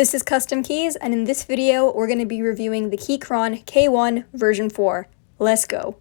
This is Custom Keys, and in this video, we're going to be reviewing the Keychron K1 version 4. Let's go!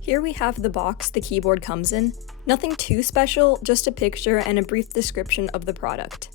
Here we have the box the keyboard comes in. Nothing too special, just a picture and a brief description of the product.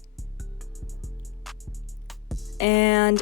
And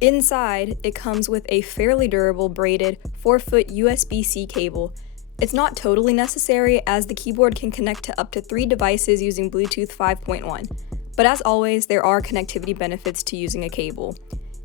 inside, it comes with a fairly durable braided 4-foot USB-C cable. It's not totally necessary as the keyboard can connect to up to 3 devices using Bluetooth 5.1. But as always, there are connectivity benefits to using a cable.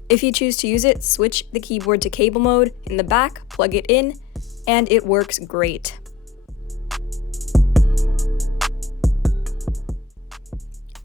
If you choose to use it, switch the keyboard to cable mode. In the back, plug it in, and it works great.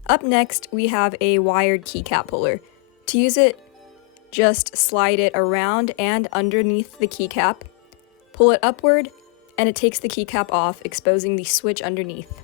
Up next, we have a wired keycap puller. To use it, just slide it around and underneath the keycap, pull it upward, and it takes the keycap off, exposing the switch underneath.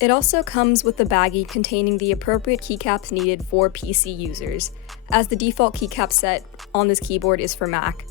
It also comes with a baggie containing the appropriate keycaps needed for PC users, as the default keycap set on this keyboard is for Mac.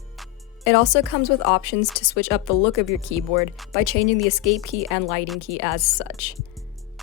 It also comes with options to switch up the look of your keyboard by changing the escape key and lighting key as such.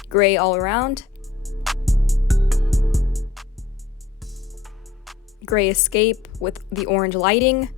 Gray all around, gray escape with the orange lighting,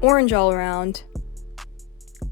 orange all around,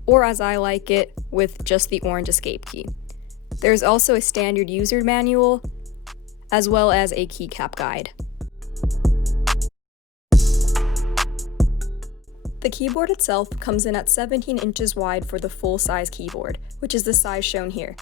or as I like it, with just the orange escape key. There's also a standard user manual, as well as a keycap guide. The keyboard itself comes in at 17 inches wide for the full-size keyboard, which is the size shown here.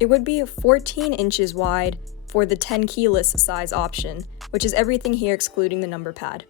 It would be 14 inches wide for the 10 keyless size option, which is everything here excluding the number pad.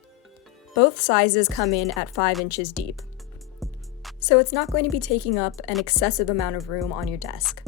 Both sizes come in at 5 inches deep. So it's not going to be taking up an excessive amount of room on your desk.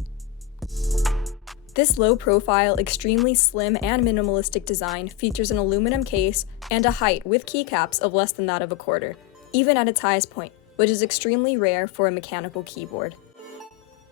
This low-profile, extremely slim and minimalistic design features an aluminum case and a height with keycaps of less than that of a quarter, even at its highest point, which is extremely rare for a mechanical keyboard.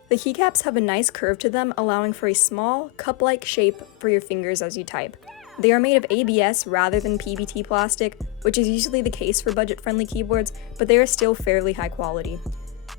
The keycaps have a nice curve to them, allowing for a small, cup-like shape for your fingers as you type. They are made of ABS rather than PBT plastic, which is usually the case for budget-friendly keyboards, but they are still fairly high quality.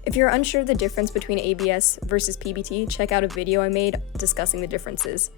If you're unsure of the difference between ABS versus PBT, check out a video I made discussing the differences.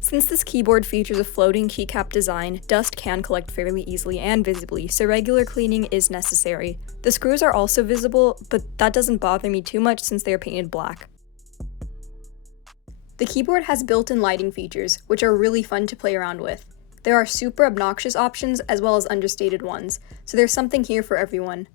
Since this keyboard features a floating keycap design, dust can collect fairly easily and visibly, so regular cleaning is necessary. The screws are also visible, but that doesn't bother me too much since they are painted black. The keyboard has built-in lighting features, which are really fun to play around with. There are super obnoxious options as well as understated ones, so there's something here for everyone.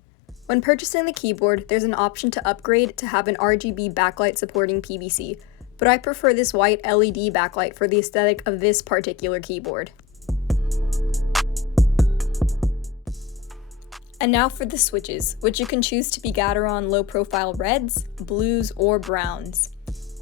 When purchasing the keyboard, there's an option to upgrade to have an RGB backlight supporting PVC, but I prefer this white LED backlight for the aesthetic of this particular keyboard. And now for the switches, which you can choose to be Gateron low-profile reds, blues, or browns.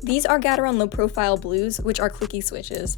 These are Gateron low-profile blues, which are clicky switches.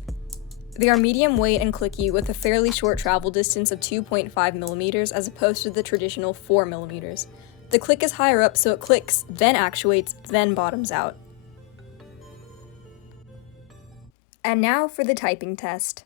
They are medium weight and clicky with a fairly short travel distance of 2.5 millimeters as opposed to the traditional 4 millimeters. The click is higher up, so it clicks, then actuates, then bottoms out. And now for the typing test.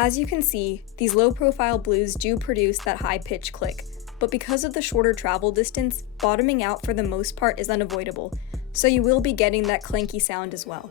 As you can see, these low-profile blues do produce that high-pitched click, but because of the shorter travel distance, bottoming out for the most part is unavoidable, so you will be getting that clanky sound as well.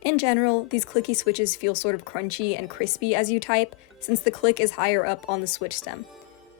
In general, these clicky switches feel sort of crunchy and crispy as you type, since the click is higher up on the switch stem.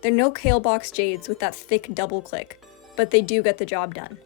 They're no Kalebox Jades with that thick double click, but they do get the job done.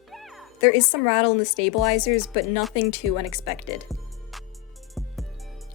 There is some rattle in the stabilizers, but nothing too unexpected.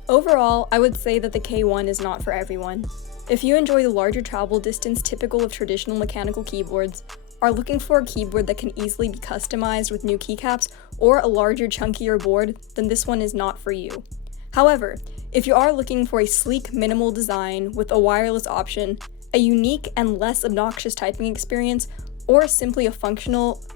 Overall, I would say that the K1 is not for everyone. If you enjoy the larger travel distance typical of traditional mechanical keyboards, are looking for a keyboard that can easily be customized with new keycaps, or a larger, chunkier board, then this one is not for you. However, if you are looking for a sleek, minimal design with a wireless option, a unique and less obnoxious typing experience, or simply a functional,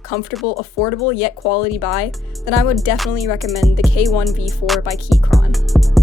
comfortable, affordable, yet quality buy, then I would definitely recommend the K1v4 by Keychron.